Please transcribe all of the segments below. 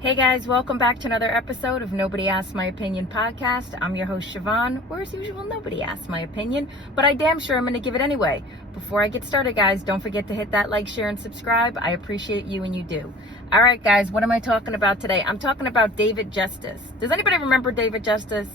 Hey guys, welcome back to another episode of Nobody Asked My Opinion podcast. I'm your host Siobhan, where as usual, nobody asked my opinion, but I damn sure I'm going to give it anyway. Before I get started, guys, don't forget to hit that like, share, and subscribe. I appreciate you and you do. All right, guys, what am I talking about today? I'm talking about David Justice. Does anybody remember David Justice?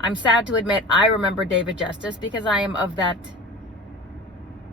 I'm sad to admit I remember David Justice because I am of that,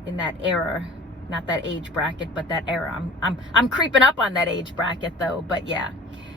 in that era. Not that age bracket, but that era. I'm creeping up on that age bracket though, but yeah.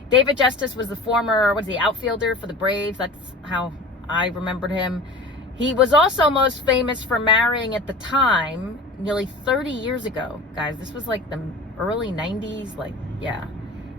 David Justice was the former, outfielder for the Braves. That's how I remembered him. He was also most famous for marrying at the time, nearly 30 years ago. Guys, this was like the early 90s.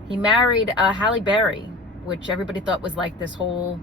He married Halle Berry, which everybody thought was like this whole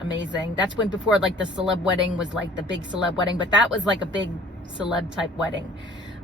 amazing. That's when before like the celeb wedding was like the big celeb wedding, but that was like a big celeb type wedding.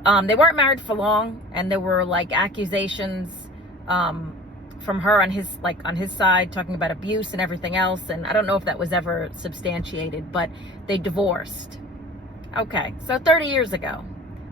They weren't married for long, and there were like accusations from her on his side, talking about abuse and everything else, and I don't know if that was ever substantiated, but they divorced. Okay, so 30 years ago.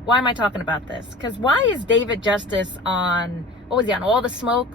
Why am I talking about this? Because why is David Justice on, what was he on, All the Smoke?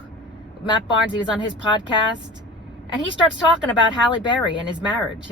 Matt Barnes, he was on his podcast, and he starts talking about Halle Berry and his marriage,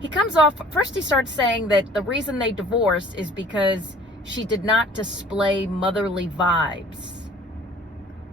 he comes off, first he starts saying that the reason they divorced is because she did not display motherly vibes.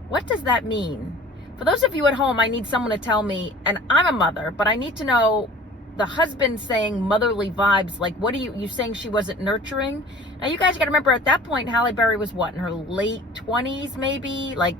What does that mean? For those of you at home, I need someone to tell me, and I'm a mother, but I need to know the husband saying motherly vibes. Like, what are you saying she wasn't nurturing? Now, you guys got to remember at that point, Halle Berry was what, in her late 20s, maybe? Like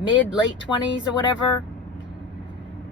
late 20s or whatever?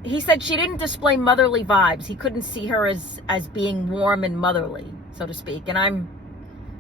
He said she didn't display motherly vibes. He couldn't see her as being warm and motherly, so to speak. And I'm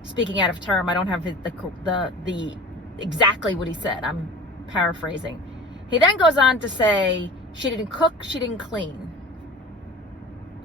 speaking out of term. I don't have the exactly what he said. I'm paraphrasing. He then goes on to say she didn't cook, she didn't clean.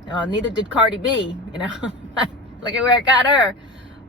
Neither did Cardi B, Look at where it got her.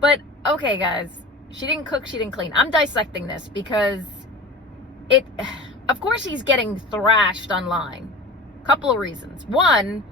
But okay, guys, she didn't cook, she didn't clean. I'm dissecting this because of course he's getting thrashed online. Couple of reasons. One,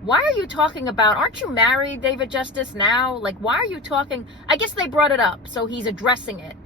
why are you talking about, aren't you married, David Justice, now? Like, why are you talking? I guess they brought it up, so he's addressing it.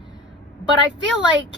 But I feel like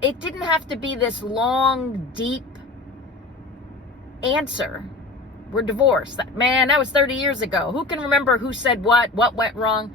it didn't have to be this long, deep answer. We're divorced. Man, that was 30 years ago. Who can remember who said what went wrong?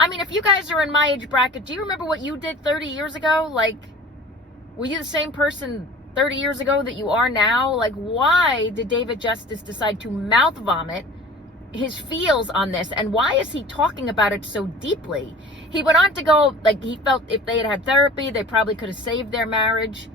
I mean, if you guys are in my age bracket, do you remember what you did 30 years ago? Like, were you the same person 30 years ago that you are now? Like, why did David Justice decide to mouth vomit his feels on this? And why is he talking about it so deeply? He went on to go, like, he felt if they had had therapy, they probably could have saved their marriage.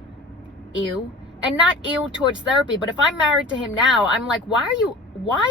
Ew. And not ew towards therapy, but if I'm married to him now, I'm like, why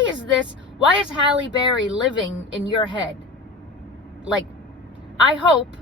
is Halle Berry living in your head? Like, I hope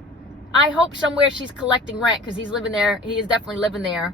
somewhere she's collecting rent, because he's living there. He is definitely living there,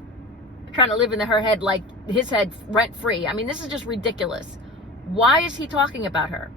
trying to live in her head, like his head rent free. I mean, this is just ridiculous. Why is he talking about her?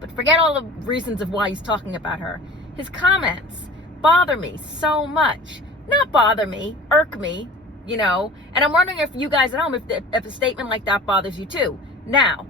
But forget all the reasons of why he's talking about her. His comments bother me so much. Not bother me, irk me, And I'm wondering if you guys at home, if a statement like that bothers you too. Now,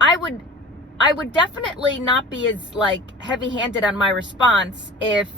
I would definitely not be as like heavy-handed on my response if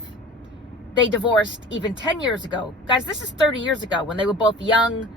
they divorced even 10 years ago. Guys, this is 30 years ago when they were both young,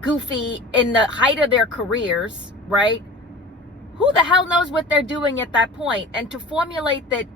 goofy, in the height of their careers, right? Who the hell knows what they're doing at that point? And to formulate that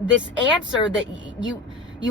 this answer that you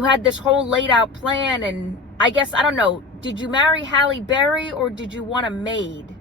had this whole laid out plan, and I guess, I don't know, did you marry Halle Berry or did you want a maid?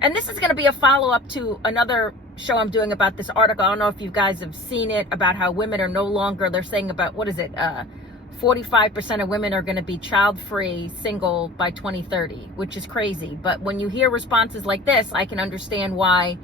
And this is going to be a follow-up to another show I'm doing about this article. I don't know if you guys have seen it, about how women are no longer, they're saying about, 45% of women are going to be child-free, single by 2030, which is crazy. But when you hear responses like this, I can understand why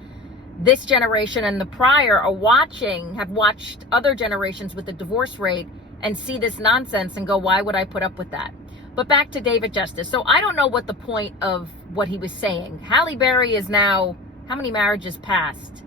this generation and the prior have watched other generations with the divorce rate and see this nonsense and go, why would I put up with that? But back to David Justice. So I don't know what the point of what he was saying. Halle Berry is now, how many marriages passed?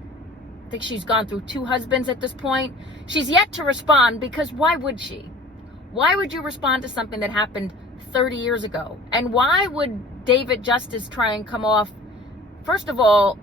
I think she's gone through 2 husbands at this point. She's yet to respond, because why would she? Why would you respond to something that happened 30 years ago? And why would David Justice try and come off, first of all,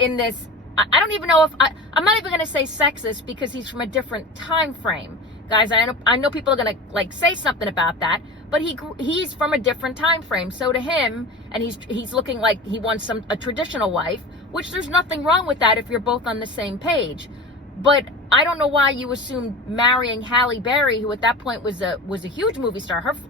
in this I don't even know if I'm not even going to say sexist because he's from a different time frame. Guys, I know people are going to like say something about that, but he's from a different time frame. So to him, and he's looking like he wants a traditional wife, which there's nothing wrong with that if you're both on the same page. But I don't know why you assumed marrying Halle Berry, who at that point was a huge movie star.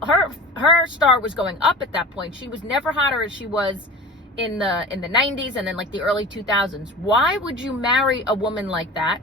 Her star was going up at that point. She was never hotter as she was in the 90s and then like the early 2000s. Why would you marry a woman like that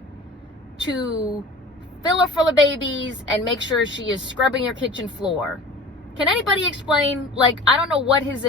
to fill her full of babies and make sure she is scrubbing your kitchen floor? Can anybody explain? Like, I don't know what his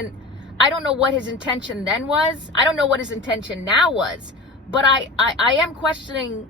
intention then was. I don't know what his intention now was. But I am questioning,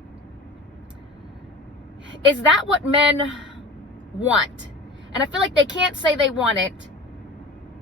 is that what men want? And I feel like they can't say they want it.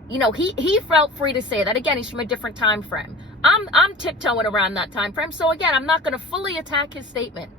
You know, he felt free to say that. Again, he's from a different time frame. I'm tiptoeing around that time frame. So again, I'm not going to fully attack his statement.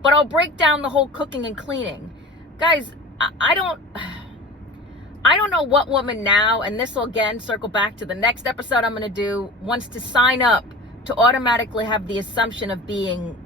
But I'll break down the whole cooking and cleaning. Guys, I don't know what woman now, and this will again circle back to the next episode I'm going to do, wants to sign up to automatically have the assumption of being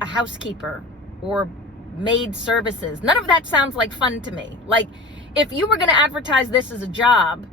a housekeeper or maid services. None of that sounds like fun to me. Like, if you were going to advertise this as a job,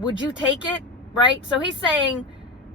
would you take it? Right? So he's saying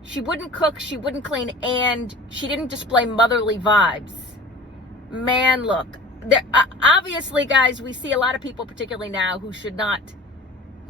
she wouldn't cook, she wouldn't clean, and she didn't display motherly vibes. Man, look, obviously, guys, we see a lot of people, particularly now, who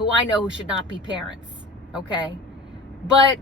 I know should not be parents. Okay? But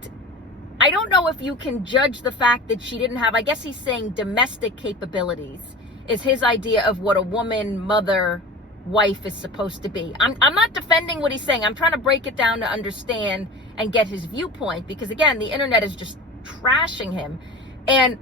I don't know if you can judge the fact that she didn't have, I guess he's saying domestic capabilities is his idea of what a woman, mother, wife is supposed to be. I'm not defending what he's saying. I'm trying to break it down to understand and get his viewpoint, because again, the internet is just trashing him. And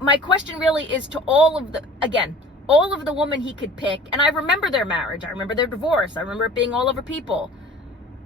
my question really is to all of the women he could pick. And I remember their marriage. I remember their divorce. I remember it being all over people.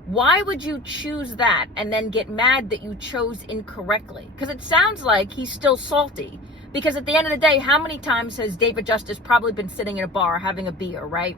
Why would you choose that and then get mad that you chose incorrectly? Because it sounds like he's still salty. Because at the end of the day, how many times has David Justice probably been sitting in a bar having a beer, right?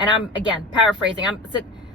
And I'm, again, paraphrasing.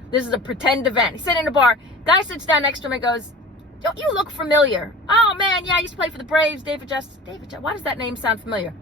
This is a pretend event. He's sitting in a bar. Guy sits down next to him and goes, "Don't you look familiar?" "Oh, man, yeah, I used to play for the Braves, David Justice." Why does that name sound familiar?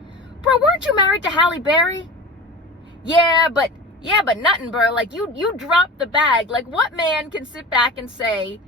"Bro, weren't you married to Halle Berry?" Yeah, but nothing, bro. Like, you dropped the bag. Like, what man can sit back and say,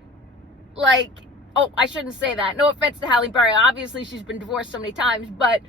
like, oh, I shouldn't say that. No offense to Halle Berry. Obviously, she's been divorced so many times, but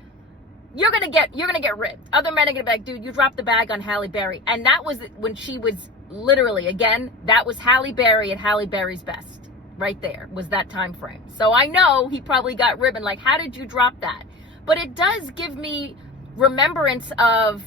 you're gonna get ripped. Other men are gonna be like, "Dude, you dropped the bag on Halle Berry." And that was when she was literally, again, that was Halle Berry at Halle Berry's best. Right there was that time frame. So I know he probably got ribbon. Like, how did you drop that? But it does give me remembrance of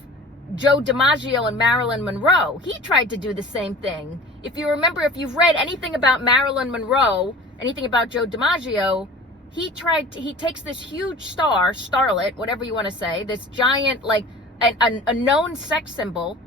Joe DiMaggio and Marilyn Monroe. He tried to do the same thing. If you remember, if you've read anything about Marilyn Monroe, anything about Joe DiMaggio, he takes this huge starlet, whatever you want to say, this giant, like a known sex symbol,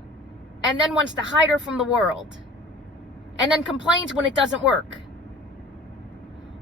and then wants to hide her from the world. And then complains when it doesn't work.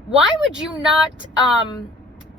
Why would you not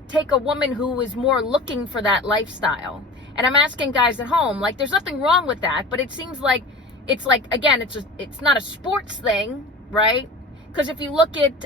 take a woman who is more looking for that lifestyle? And I'm asking guys at home, like, there's nothing wrong with that, but it seems like again, it's not a sports thing, right? Because if you look at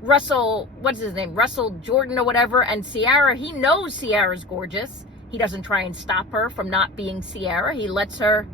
Russell, what's his name, Russell Jordan or whatever, and Ciara, he knows Ciara's gorgeous. He doesn't try and stop her from not being Ciara. He lets her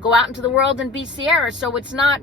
go out into the world and be Ciara. So it's not,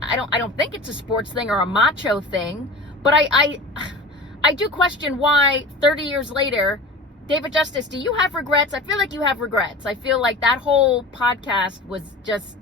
I don't think it's a sports thing or a macho thing. But I do question why 30 years later, David Justice, do you have regrets? I feel like you have regrets. I feel like that whole podcast was just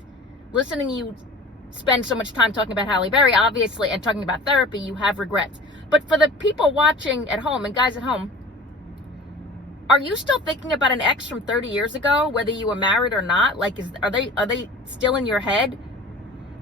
listening to you spend so much time talking about Halle Berry, obviously, and talking about therapy. You have regrets. But for the people watching at home and guys at home, are you still thinking about an ex from 30 years ago, whether you were married or not? Like, are they still in your head?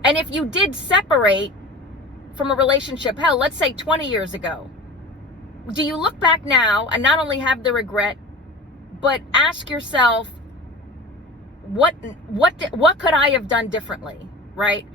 And if you did separate from a relationship, hell, let's say 20 years ago, do you look back now and not only have the regret, but ask yourself, what could I have done differently, right?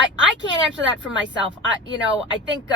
I can't answer that for myself. I think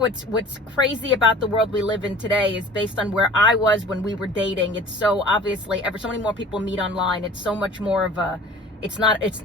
what's crazy about the world we live in today is based on where I was when we were dating. It's so obviously so many more people meet online. It's so much more of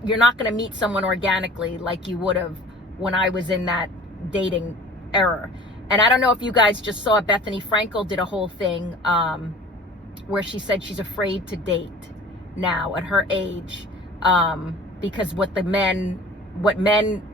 you're not going to meet someone organically like you would have when I was in that dating error. And I don't know if you guys just saw, Bethany Frankel did a whole thing where she said she's afraid to date now at her age because what men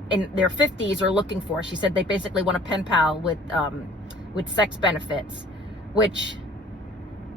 in their 50s are looking for. She said they basically want a pen pal with sex benefits, which,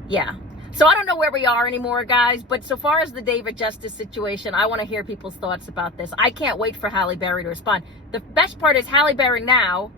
yeah. So I don't know where we are anymore, guys, but so far as the David Justice situation, I want to hear people's thoughts about this. I can't wait for Halle Berry to respond. The best part is Halle Berry now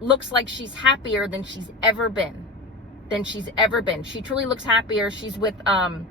looks like she's happier than she's ever been. She truly looks happier. She's with, I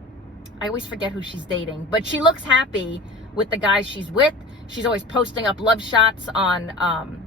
always forget who she's dating, but she looks happy with the guy she's with. She's always posting up love shots on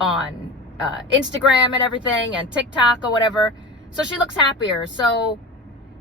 Instagram and everything, and TikTok or whatever. So she looks happier. So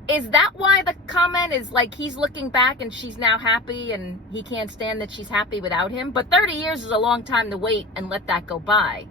is that why the comment is like he's looking back and she's now happy and he can't stand that she's happy without him? But 30 years is a long time to wait and let that go by.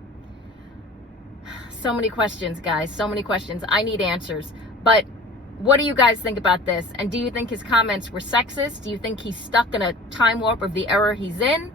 So many questions, guys. So many questions. I need answers. But what do you guys think about this? And do you think his comments were sexist? Do you think he's stuck in a time warp of the era he's in?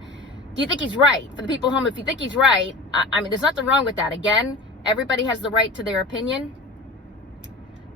Do you think he's right? For the people home, if you think he's right, I mean, there's nothing wrong with that. Again, everybody has the right to their opinion.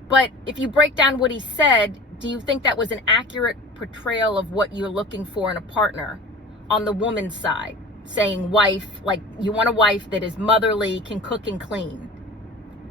But if you break down what he said, do you think that was an accurate portrayal of what you're looking for in a partner on the woman's side? Saying wife, like you want a wife that is motherly, can cook and clean.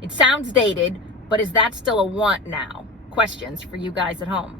It sounds dated, but is that still a want now? Questions for you guys at home.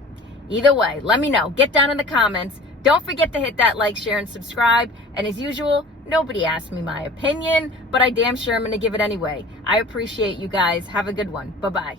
Either way, let me know. Get down in the comments. Don't forget to hit that like, share, and subscribe. And as usual, nobody asked me my opinion, but I damn sure I'm going to give it anyway. I appreciate you guys. Have a good one. Bye-bye.